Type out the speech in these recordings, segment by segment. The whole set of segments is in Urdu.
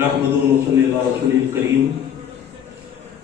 نحمده ونصلي على رسوله الكريم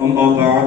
اما بعد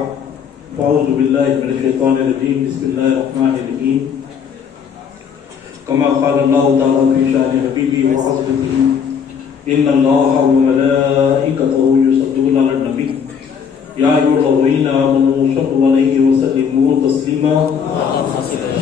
فاعوذ بالله من الشيطان الرجيم بسم الله الرحمن الرحيم كما قال الله تعالى في شأن حبيبه وعظمته ان الله وملائكته يصلون على النبي يا ايها الذين امنوا صلوا عليه وسلموا تسليما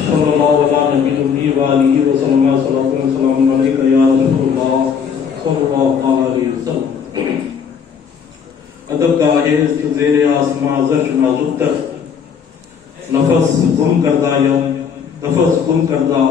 صلى الله على نبينا وآله وسلم صلاة وسلام عليك يا رسول الله صلى الله عليه وسلم. ادب کا آہست زیر آسماں زرش نازک تر نفس گم کردہ یا نفس گم کردہ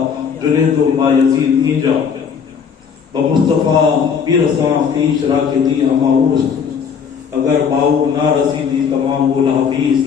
جنید و بایزید نیجا بمصطفیٰ بیرساں خیش راکدی ہماؤس اگر باؤ نہ رسیدی تمام وہ لحبیز.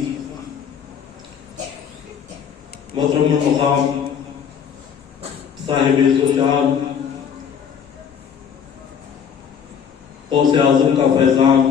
محترم المقام صاحب عز و شان غوث اعظم کا فیضان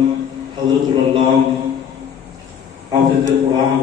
حضرت العلام حافظ قرآن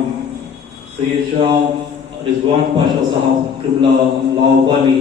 سید شاہ رضوان پاشا صاحب قبلہ لاہوالی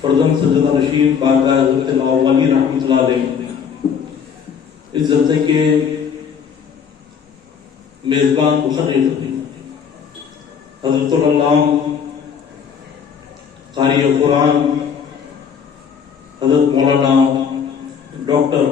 فرزند سجدہ نشین بارگاہ حضرت لاہوالی رحمۃ اللہ علیہ اس جلسے کے میزبان مقرر حضرت العلام قاری قرآن حضرت مولانا ڈاکٹر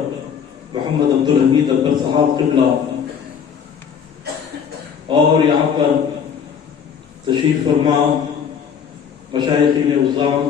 محمد عبدالحمید اکبر صاحب قبلہ اور یہاں پر تشریف فرما مشائخین عظام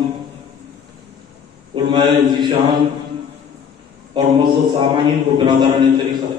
علماء ذیشان اور معزز سامعین کو برادران طریقت.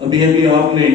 ابھی آپ نے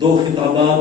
دو خطابات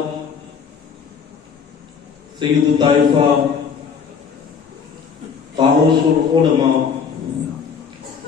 سید الطائفہ طاؤس العلماء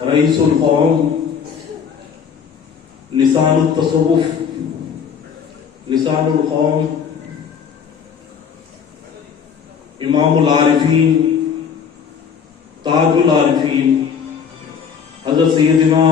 رئیس القوم لسان التصوف لسان القوم امام العارفین تاج العارفین حضرت سیدنا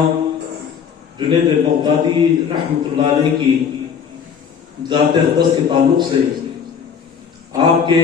جنید بغدادی رحمۃ اللہ علیہ کی ذات اقدس کے تعلق سے آپ کے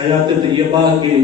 حیات طیبہ کے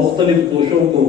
مختلف کوشوں کو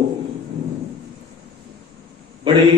بڑی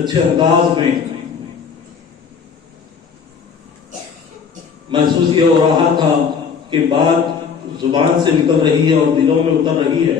اچھے انداز میں محسوس یہ ہو رہا تھا کہ بات زبان سے نکل رہی ہے اور دلوں میں اتر رہی ہے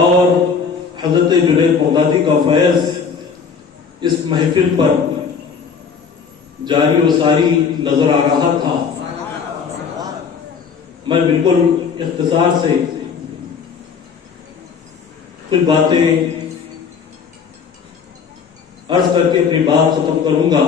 اور حضرت جنید بغدادی کا فیض اس محفل پر جاری و ساری نظر آ رہا تھا. میں بالکل اختصار سے کچھ باتیں عرض کر کے اپنی بات ختم کروں گا.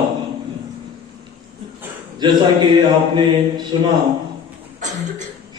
جیسا کہ آپ نے سنا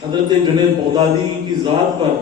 حضرت جنید بغدادی کی ذات پر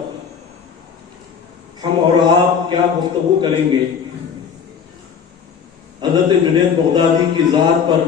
ہم اور آپ کیا گفتگو کریں گے. حضرت جنید بغدادی کی ذات پر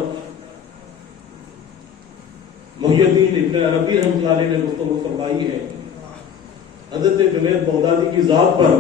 محی الدین ابن عربی رحمۃ اللہ علیہ نے گفتگو فرمائی ہے. حضرت جنید بغدادی کی ذات پر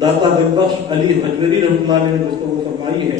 داتا گنج بخش علی حجویری رحمۃ اللہ علیہ نے گفتگو فرمائی ہے.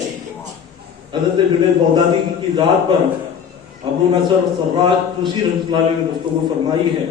حضرت جنید بغدادی کی ذات پر ابو نصر سراج توسی رحمۃ اللہ علیہ نے گفتگو فرمائی ہے.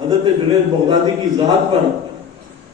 حضرت جنید بغدادی کی ذات پر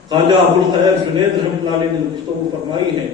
خواجہ ابو الخیر جنید رحمۃ اللہ علیہ نے گفتگو فرمائی ہے.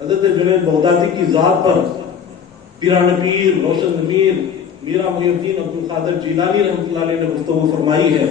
حضرت جنید بغدادی کی ذات پر پیران پیر روشن ضمیر میرا محی الدین عبدالقادر جیلانی رحمۃ اللہ علیہ نے گفتگو فرمائی ہے.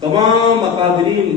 تمام اکابرین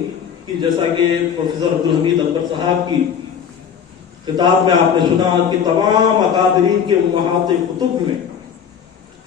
کی جیسا کہ پروفیسر عبدالحمید اکبر صاحب کی خطاب میں آپ نے سنا کہ تمام اکابرین کے امہات کتب میں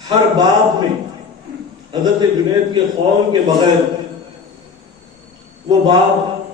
ہر باب میں حضرت جنید کے قول کے بغیر وہ باب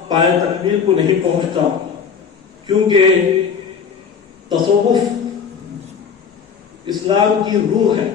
پائے تکمیل کو نہیں پہنچتا، کیونکہ تصوف اسلام کی روح ہے،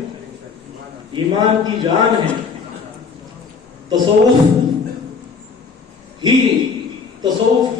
ایمان کی جان ہے. تصوف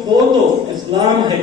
ہو تو اسلام ہے،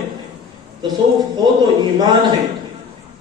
تصوف ہو تو ایمان ہے.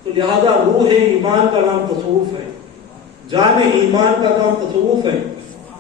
تو لہذا روح ایمان کا نام تصوف ہے، جان ایمان کا نام تصوف ہے،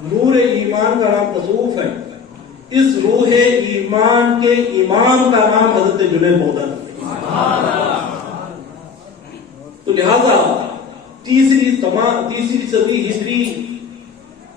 نور ایمان کا نام تصوف ہے. اس روح ایمان کے امام کا نام حضرت جنید بغدادی. تو لہذا تیسری صدی ہجری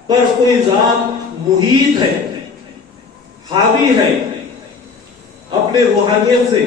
پر کوئی ذات محیط ہے، حاوی ہے اپنے روحانیت سے،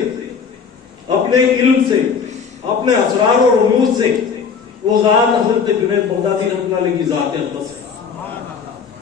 اپنے علم سے، اپنے اسرار و رموز سے، وہ ذات حضرت جنید بغدادی رحمۃ اللہ علیہ کی ذات اقدس ہے۔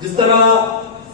جس طرح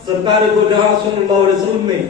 سرکار دو جہاں صلی اللہ علیہ وسلم نے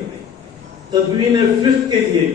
تدوین فقہ کے لیے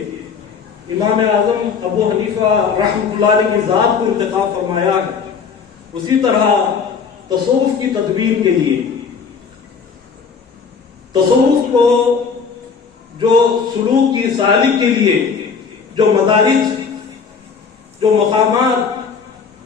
امام اعظم ابو حنیفہ رحمۃ اللہ علیہ کی ذات کو انتخاب فرمایا ہے، اسی طرح تصوف کی تدوین کے لیے، تصوف کو جو سلوک کی سالک کے لیے جو مدارج، جو مقامات،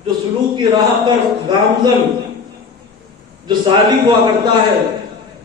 جو سلوک کی راہ پر گامزن جو سالک ہوا کرتا ہے،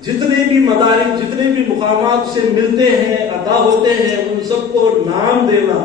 جتنے بھی مدارج، جتنے بھی مقامات سے ملتے ہیں، عطا ہوتے ہیں، ان سب کو نام دینا،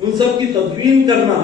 ان سب کی تدوین کرنا،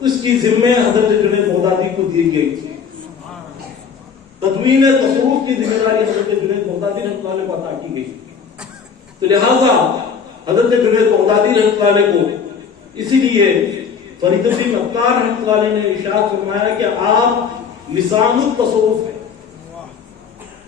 اس کی ذمہ حضرت جنید بغدادی کو دی گئی تھی۔ تدوین تصوف کی ذمہ داری حضرت جنید بغدادی رحمۃ اللہ علیہ کو عطا کی گئی، تو لہذا حضرت جنید بغدادی رحمۃ اللہ علیہ کو اسی لیے فرید الدین عطار رحمۃ اللہ علیہ نے ارشاد فرمایا کہ آپ لسان التصوف ہے،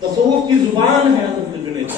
تصوف کی زبان ہے حضرت جنید۔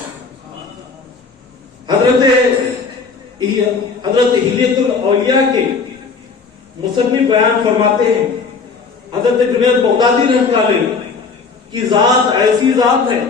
حضرت حلیت الاولیاء کے مصنف بیان فرماتے ہیں حضرت جنید بغدادی رحمۃ اللہ علیہ کی ذات ایسی ذات ہے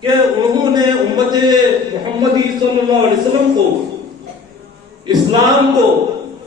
کہ انہوں نے امت محمدی صلی اللہ علیہ وسلم کو، اسلام کو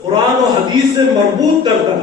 قرآن و حدیث سے مربوط کر کر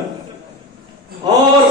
اور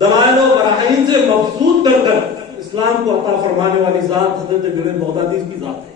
دلائل و براہین سے مبسوط کر کر اسلام کو عطا فرمانے والی ذات حضرت جنید بغدادی کی ذات ہے۔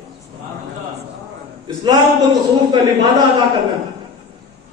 اسلام کو تصوف کا لبادہ ادا کرنا،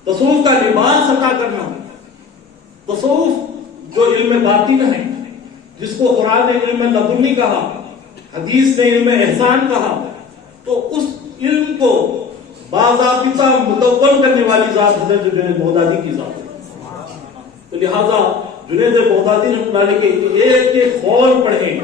تصوف کا لباس عطا کرنا، تصوف جو علم باطن ہے، جس کو قرآن نے علم لدنی کہا، حدیث نے علم احسان کہا، تو اس علم کو باضابطہ مدون کرنے والی ذات حضرت جنید بغدادی کی ذات ہے۔ تو لہذا جنید بغدادی رحمۃ اللہ علیہ کے ایک ایک قول پڑھیں،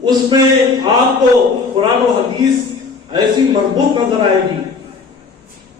اس میں آپ کو قرآن و حدیث ایسی مربوط نظر آئے گی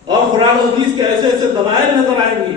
اور قرآن و حدیث کے ایسے ایسے دلائل نظر آئیں گی۔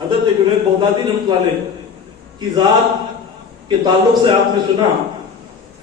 حضرت جنید بغدادی رحمۃ اللہ علیہ کی ذات کے تعلق سے آپ نے سنا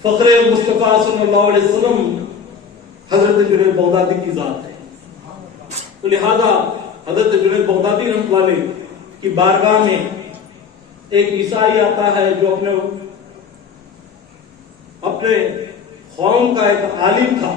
فخر مصطفیٰ صلی اللہ علیہ وسلم حضرت جنید بغدادی کی ذات ہے، تو لہذا حضرت جنید بغدادی رحمۃ اللہ علیہ کی بارگاہ میں ایک عیسائی آتا ہے جو اپنے قوم کا ایک عالم تھا،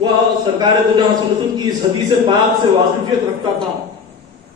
وہ سرکار دو جہاں صلی اللہ علیہ وسلم کی اس حدیث پاک سے واقفیت رکھتا تھا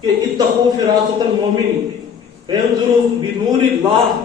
کہ اتقوا فراست المومن فینظروا بنور اللہ،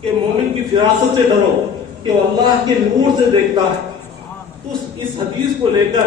کہ مومن کی فراست سے ڈرو کہ وہ اللہ کے نور سے دیکھتا ہے۔ تو اس حدیث کو لے کر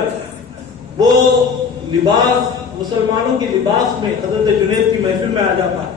وہ لباس، مسلمانوں کے لباس میں حضرت جنید کی محفل میں آ جاتا ہے،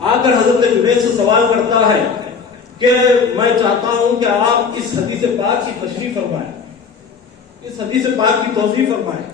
آ کر حضرت جنید سے سوال کرتا ہے کہ میں چاہتا ہوں کہ آپ اس حدیث پاک کی تشریح فرمائیں، اس حدیث پاک کی توضیح فرمائیں۔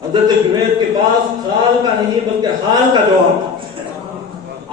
حضرت جنید کے پاس خال کا نہیں بلکہ حال کا جواب تھا۔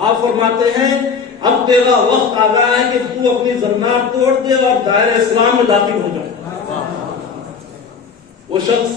آپ فرماتے ہیں اب تیرا وقت آ گیا ہے کہ تو اپنی زنار توڑ دے اور دائرہ اسلام میں داخل ہو جائے۔ وہ شخص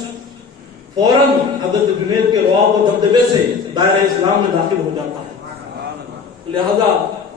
فوراً حضرت جنید کے رعب و دبدبے سے دائرہ اسلام میں داخل ہو جاتا ہے۔ لہذا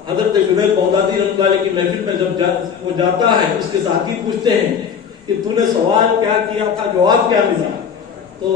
حضرت جنید بغدادی رحمۃ اللہ علیہ کی محفل میں جب وہ جاتا ہے، اس کے ساتھی پوچھتے ہیں کہ تو نے سوال کیا کیا تھا، جواب کیا ملا؟ تو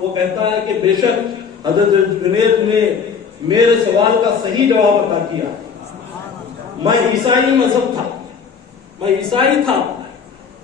وہ کہتا ہے کہ بے شک حضرت جنید نے میرے سوال کا صحیح جواب عطا کیا۔ میں عیسائی مذہب تھا، میں عیسائی تھا،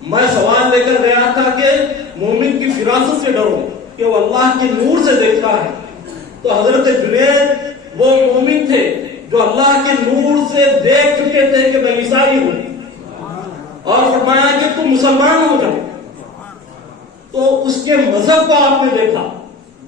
میں سوال لے کر گیا تھا کہ مومن کی فراست سے ڈرو کہ وہ اللہ کے نور سے دیکھتا ہے۔ تو حضرت جنید وہ مومن تھے جو اللہ کے نور سے دیکھ چکے تھے کہ میں عیسائی ہوں، اور فرمایا کہ تم مسلمان ہو جاؤ۔ تو اس کے مذہب کو آپ نے دیکھا،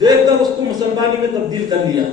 دیکھ کر اس کو مسلمانی میں تبدیل کر لیا۔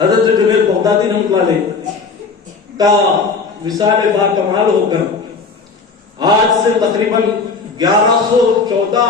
حضرت جنید بغدادی رحمۃ اللہ علیہ کا وصال با کمال ہو کر آج سے تقریباً 1114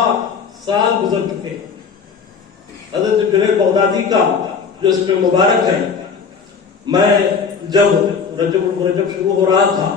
سال گزر چکے۔ حضرت جنید بغدادی کا جو اس میں مبارک ہے، میں جب رجب شروع ہو رہا تھا،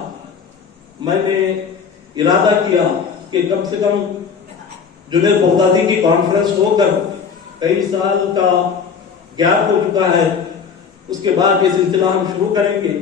میں نے ارادہ کیا کہ کم سے کم جنید بغدادی کی کانفرنس ہو کر کئی سال کا گیپ ہو چکا ہے، اس کے بعد یہ سلسلہ ہم شروع کریں گے.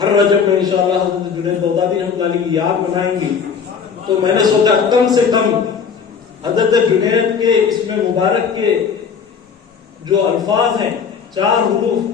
ہر رجب میں انشاءاللہ حضرت جنید بغدادی رحمۃ اللہ علیہ کی یاد منائیں گے. تو میں نے سوچا کم سے کم حضرت جنید کے اس میں مبارک کے جو الفاظ ہیں 4 حروف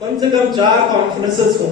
کم سے کم 4 کانفرنسز ہو.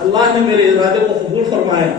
اللہ نے میرے ارادے کو قبول فرمایا.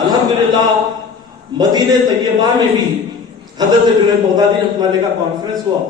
الحمدللہ مدینہ طیبہ میں بھی حضرت جنید بغدادی رحمۃ اللہ علیہ کا کانفرنس ہوا.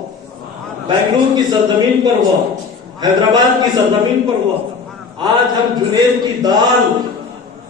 بنگلور کی سرزمین پر ہوا, حیدرآباد کی سرزمین پر ہوا. آج ہم جنید کی دال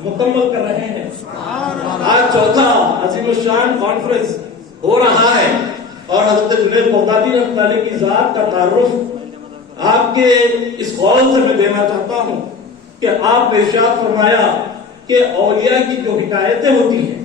مکمل کر رہے ہیں. آج چوتھا عظیم الشان کانفرنس ہو رہا ہے اور حضرت جنید بغدادی رحمۃ اللہ علیہ کی ذات کا تعارف آپ کے اس قول سے میں دینا چاہتا ہوں کہ آپ نے ارشاد فرمایا کہ اولیاء کی جو حکایتیں ہوتی ہیں,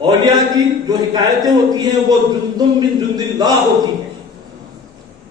اولیاء کی جو حکایتیں ہوتی ہیں وہ جندم من جند اللہ ہوتی ہیں,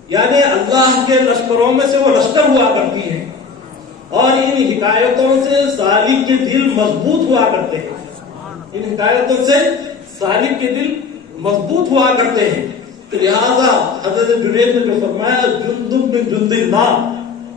یعنی اللہ کے لشکروں میں سے وہ لشکر ہوا کرتی ہیں اور ان حکایتوں سے سالک کے دل مضبوط ہوا کرتے ہیں. ان حکایتوں سے سالک کے دل مضبوط ہوا کرتے ہیں. تو لہذا حضرت جنید نے جو فرمایا جندب من جند اللہ,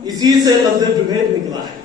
اسی سے لفظ جنید نکلا ہے.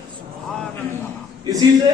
اسی سے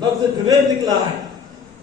لفظ جنید نکلا ہے.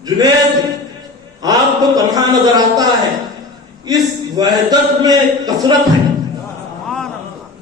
جنید آپ کو تنہا نظر آتا ہے, اس وحدت میں کثرت ہے.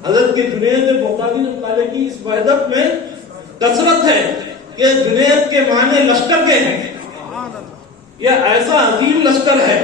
حضرت کے جنید بغدادی رحمۃ اللہ علیہ کی اس وحدت میں کثرت ہے کہ جنید کے معنی لشکر کے ہیں. یہ ایسا عظیم لشکر ہے,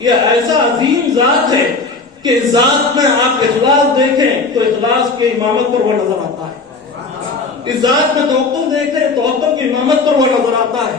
یہ ایسا عظیم ذات ہے کہ اس ذات میں آپ اخلاص دیکھیں تو اخلاص کے امامت پر وہ نظر آتا ہے. اس ذات میں توکل دیکھیں توکل کی امامت پر وہ نظر آتا ہے.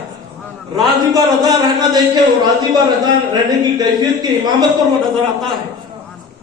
راضی و رضا رہنا دیکھیں وہ راضی و رضا رہنے کی کیفیت کی امامت پر وہ نظر آتا ہے.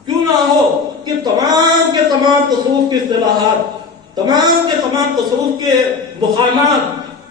کیوں نہ ہو کہ تمام کے تمام تصوف کے اصطلاحات, تمام کے تمام تصوف کے مقامات,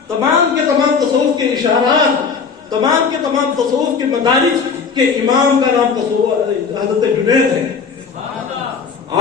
تمام کے تمام تصوف کے اشارات, تمام کے تمام تصوف کے مدارج کے امام کا نام حضرت جنید ہے.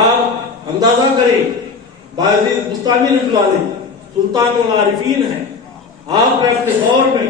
آپ اندازہ کریں بایزید بستانی رحمۃ اللہ علیہ سلطان العارفین ہیں. آپ نے اپنے دور میں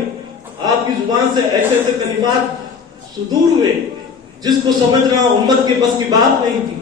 آپ کی زبان سے ایسے ایسے کلمات صدور ہوئے جس کو سمجھنا امت کے بس کی بات نہیں تھی,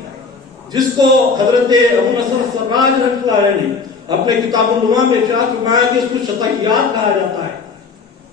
جس کو حضرت ابو نصر سراج رحمۃ اللہ علیہ نے اپنے کتاب النما میں ارشاد فرمایا کہ اس کو شطحیات کہا جاتا ہے.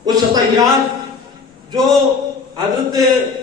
وہ شطحیات جو حضرت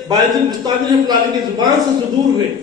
بایزید بستانی رحمۃ اللہ علیہ کی زبان سے صدور ہوئے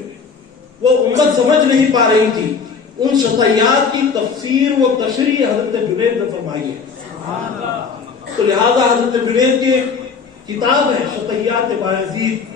وہ امت سمجھ نہیں پا رہی تھی. ان شطحیات کی تفسیر و تشریح حضرت جنید نے فرمائی ہے. تو لہذا حضرت جنید کی کتاب ہے شطحیات بایزید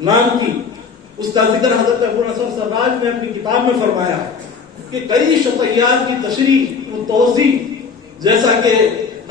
نام کی, اس کا ذکر حضرت ابو نصر سراج نے اپنی کتاب میں فرمایا کہ کئی شطحیات کی تشریح و توضیح, جیسا کہ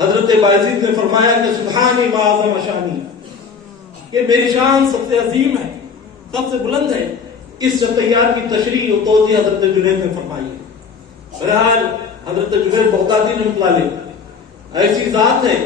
حضرت بایزید نے فرمایا کہ سبحانی ما اعظم شانی, کہ میری شان سب سے عظیم ہے, سب سے بلند ہے. اس شطحیات کی تشریح و توضیح حضرت جنید نے فرمائی ہے. بہرحال حضرت جنید بغدادی رحمۃ اللہ علیہ ایسی ذات ہے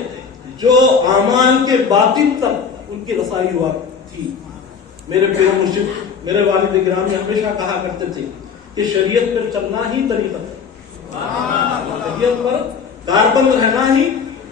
جو اعمال کے باطن تک ان کی رسائی ہوا تھی. میرے پیر مرشد میرے والد گرامی ہمیشہ کہا کرتے تھے کہ شریعت پر چلنا ہی طریقت ہے, شریعت پر کاربند رہنا ہی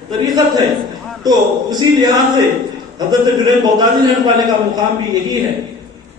طریقت ہے. تو اسی لحاظ سے حضرت جنید بغدادی رحمۃ اللہ علیہ کا مقام بھی یہی ہے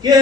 کہ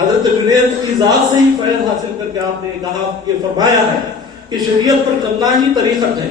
حضرت جنید کی ذات سے ہی فیض حاصل کر کے آپ نے کہا کہ فرمایا ہے کہ شریعت پر چلنا ہی طریقت ہے.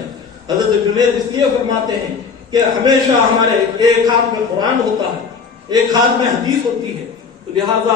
حضرت جنید اس لیے فرماتے ہیں کہ ہمیشہ ہمارے ایک ہاتھ میں قرآن ہوتا ہے, ایک ہاتھ میں حدیث ہوتی ہے. تو لہذا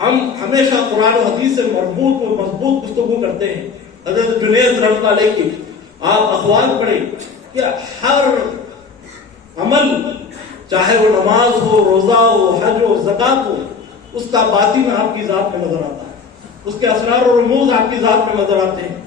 ہم ہمیشہ قرآن و حدیث سے مربوط و مضبوط گفتگو کرتے ہیں. حضرت جنید رحمۃ اللہ علیہ کی آپ اقوال پڑھیں کہ ہر عمل چاہے وہ نماز ہو, روزہ ہو, حج ہو, زکات ہو, اس کا باطن آپ کی ذات میں نظر آتا ہے, اس کے اسرار و رموز آپ کی ذات میں نظر آتے ہیں,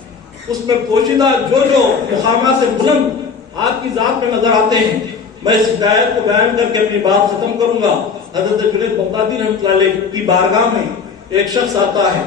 اس میں پوشیدہ جو مقامات سے بلند آپ کی ذات میں نظر آتے ہیں. میں اس ہدایت کو بیان کر کے اپنی بات ختم کروں گا. حضرت جنید بغدادی رحمۃ اللہ علیہ کی بارگاہ میں ایک شخص آتا ہے,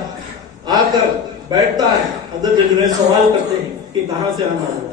آ کر بیٹھتا ہے. حضرت جنید سوال کرتے ہیں کہ کہاں سے آنا ہوا.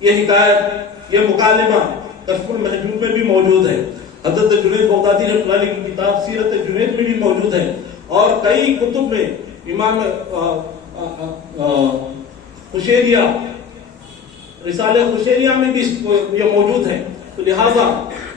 یہ حکایت, یہ مکالمہ کشف المحجوب میں بھی موجود ہے. حضرت جنید بغدادی رحمۃ اللہ علیہ کی کتاب سیرت جنید میں بھی موجود ہے اور کئی کتب میں امام خشیریہ رسالہ خشیریہ میں بھی یہ موجود ہے. تو لہذا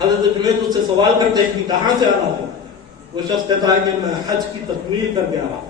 حضرت جنید اس سے سوال کرتے ہیں کہ کہاں سے آ رہا ہو. وہ شخص کہتا ہے کہ میں حج کی تکمیل کر کے آ رہا ہوں.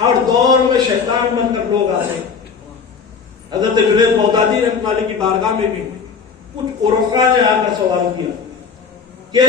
ہر دور میں شیطان بن کر لوگ آتے ہیں. حضرت جنید بغدادی رحمۃ اللہ کی بارگاہ میں بھی کچھ عرفا نے آ کر سوال کیا کہ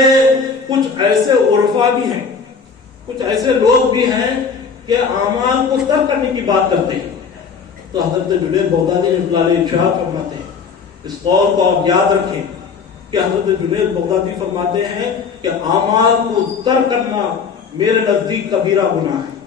کچھ ایسے عرفا بھی ہیں, کچھ ایسے لوگ بھی ہیں کہ اعمال کو ترک کرنے کی بات کرتے ہیں. تو حضرت جنید بغدادی رحمۃ اللہ علیہ ارشاد فرماتے ہیں, اس قول کو آپ یاد رکھیں کہ حضرت جنید بغدادی فرماتے ہیں کہ اعمال کو ترک کرنا میرے نزدیک کبیرہ گناہ ہے,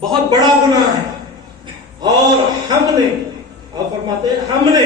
بہت بڑا گناہ ہے. اور ہم نے, آپ فرماتے ہیں, ہم نے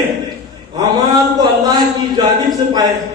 اعمال کو اللہ کی جانب سے پائے ہیں,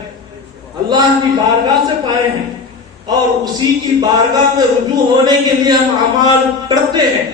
اللہ کی بارگاہ سے پائے ہیں, اور اسی کی بارگاہ میں رجوع ہونے کے لیے ہم اعمال کرتے ہیں.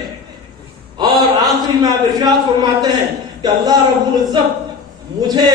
اور آخری میں آپ ارشاد فرماتے ہیں کہ اللہ رب العزت مجھے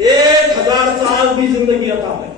1000 سال بھی زندگی عطا کرے,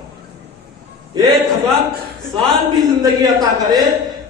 1000 سال بھی زندگی عطا کرے,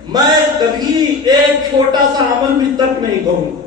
میں کبھی ایک چھوٹا سا عمل بھی ترک نہیں کروں.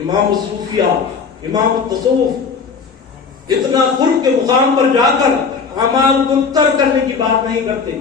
امام الصوفیہ, امام التصوف اتنا قرب کے مقام پر جا کر اعمال کو ترک کرنے کی بات نہیں کرتے.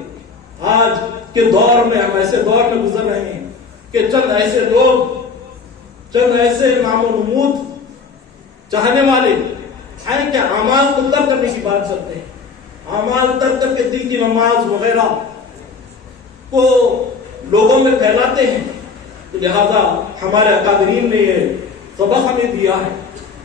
آج کے دور میں ہم ایسے دور میں گزر رہے ہیں کہ چند ایسے لوگ, چند ایسے نام و نمود چاہنے والے ہیں کہ اعمال کو ترک کرنے کی بات کرتے ہیں. اعمال ترک کر کے دل کی نماز وغیرہ کو لوگوں میں پھیلاتے ہیں. تو لہذا ہمارے اکابرین نے یہ سبق ہمیں دیا ہے,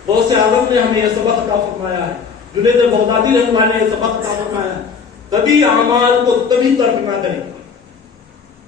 غوث اعظم نے ہمیں یہ سبق عطا فرمایا ہے, جنید بغدادی رحمۃ اللہ نے یہ سبق عطا فرمایا ہے, کبھی اعمال کو کبھی ترک نہ کریں.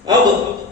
اب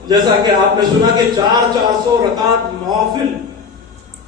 جیسا کہ آپ نے سنا کہ 400 رکعت نوافل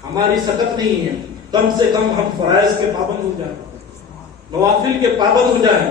ہماری سکت نہیں ہے, کم سے کم ہم فرائض کے پابند ہو جائیں, نوافل کے پابند ہو جائیں.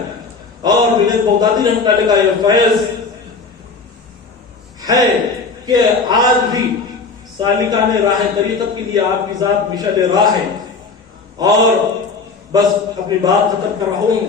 اور جنید بغدادی رحمۃ اللہ کا یہ فیض ہے کہ آج بھی سالکان راہ طریقت کے لیے آپ کی ذات مشعل راہ ہے. اور بس اپنی بات ختم کر رہا ہوں,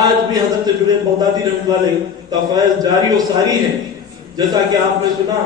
آج بھی حضرت جنید بغدادی رحمۃ اللہ علیہ کا فیض جاری و ساری ہے. جیسا کہ آپ نے سنا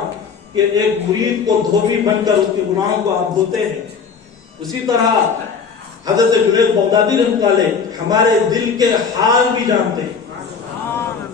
کہ ایک مرید کو دھوبی بن کر اس کے گناہوں کو آپ دھوتے ہیں, اسی طرح حضرت جنید بغدادی رحمۃ اللہ علیہ ہمارے دل کے حال بھی جانتے ہیں.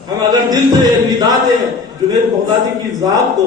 ہم اگر دل سے ندا دیں جنید بغدادی کی ذات کو,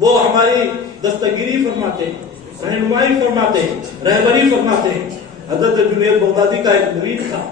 وہ ہماری دستگیری فرماتے ہیں, رہنمائی فرماتے ہیں, رہبری فرماتے ہیں. حضرت جنید بغدادی کا ایک مرید تھا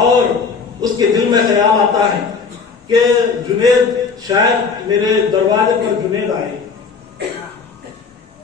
اور اس کے دل میں خیال آتا ہے کہ جنید شاید میرے دروازے پر جنید آئے.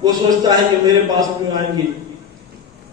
وہ سوچتا ہے کہ میرے پاس کیوں آئیں گے,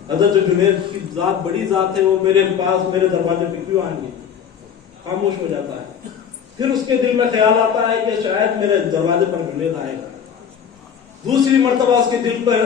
حضرت جنید کی ذات بڑی ذات ہے, وہ میرے پاس میرے دروازے پہ کیوں آئیں گے, خاموش ہو جاتا ہے. پھر اس کے دل میں خیال آتا ہے کہ شاید میرے دروازے پر جنید آئے گا. دوسری مرتبہ اس کے دل پر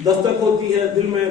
دستک ہوتی ہے, دل میں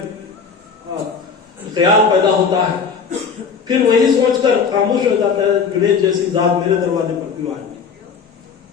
خیال پیدا ہوتا ہے, پھر وہی سوچ کر خاموش ہو جاتا ہے, جنید جیسی ذات میرے دروازے پر کیوں آئے گی.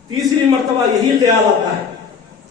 تیسری مرتبہ یہی خیال آتا ہے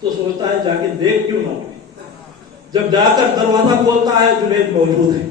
تو سوچتا ہے جا کے دیکھ کیوں نہ. جب جا کر دروازہ کھولتا ہے جنید موجود ہے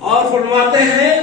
اور فرماتے ہیں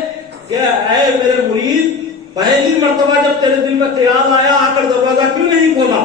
کہ اے میرے مرید, پہلی مرتبہ جب تیرے دل میں خیال آیا آ کر دروازہ کیوں نہیں کھولا.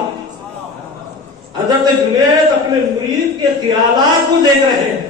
حضرت جنید اپنے مرید کے خیالات کو دیکھ رہے ہیں.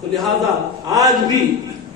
تو لہذا آج بھی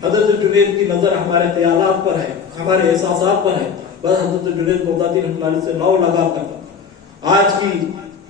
حضرت جنید کی نظر ہمارے خیالات پر ہے, ہمارے احساسات پر ہے. بس حضرت جنید بغدادی رحمۃ اللہ علیہ سے لو لگا کر آج کی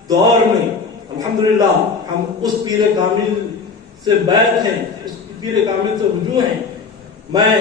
دور میں الحمدللہ ہم اس پیر کامل سے بیعت ہیں, اس پیر کامل سے رجوع ہیں. میں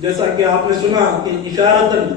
جیسا کہ آپ نے سنا کہ اشارتاً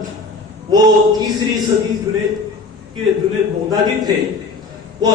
وہ 3 صدی جنید بغدادی تھے, وہ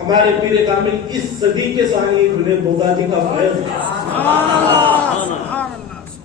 ہمارے پیر کامل اس صدی کے ثانی جنید بغدادی کا فیض ہے.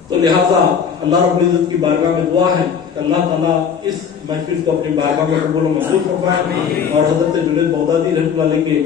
تو لہذا اللہ رب العزت کی بارگاہ میں دعا ہے کہ اللہ تعالیٰ اس محفل کو اپنی بارگاہ میں قبول و منظور فرمائے اور حضرت جنید بغدادی رحمۃ اللہ علیہ کے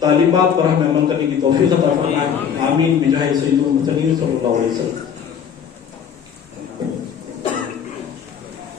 تعلیمات پر ہمیں عمل کرنے کی توفیق عطا فرمائے. آمین بجاہ سید المرسلین صلی اللہ علیہ وسلم.